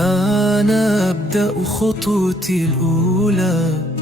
أنا أبدأ خطوتي الأولى،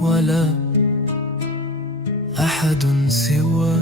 ولا أحد سوى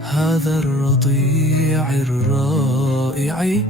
هذا الرضيع الرائع.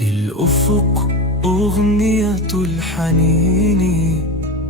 للأفق أغنية الحنين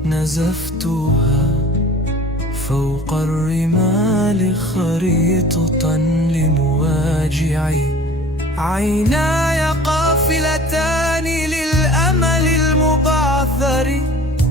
نزفتها، فوق الرمال خريطة لمواجعي. عيناي قافلتان للأمل المبعثر،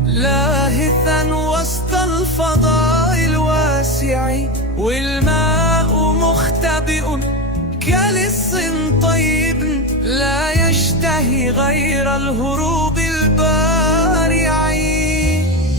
لاهثا وسط الفضاء الواسع. والماء مختبئ كلص طيب، لا يشتهي غير الهروب البارع.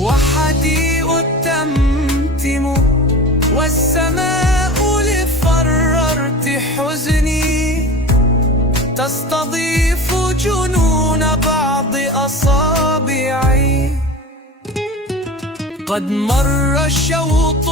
وحديء التمتم والسماء لفررت حزني، تستضيف جنون بعض أصابعي. قد مر شوط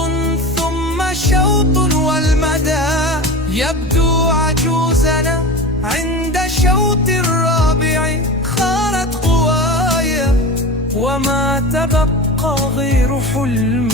ثم شوط، والمدى يبدو عجوزنا عند شوط الرابع. خارت قواي وما تبقى غير حلم،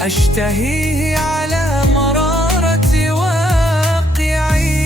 أشتهيه على مرارة واقعي.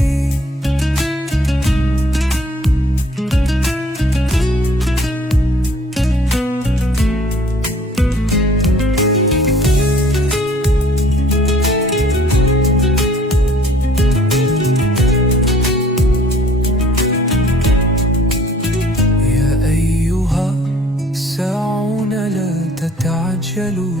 لا تتعجلوا،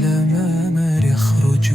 لا مامر يخرج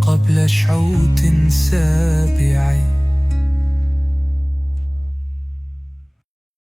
قبل شعوط سابع.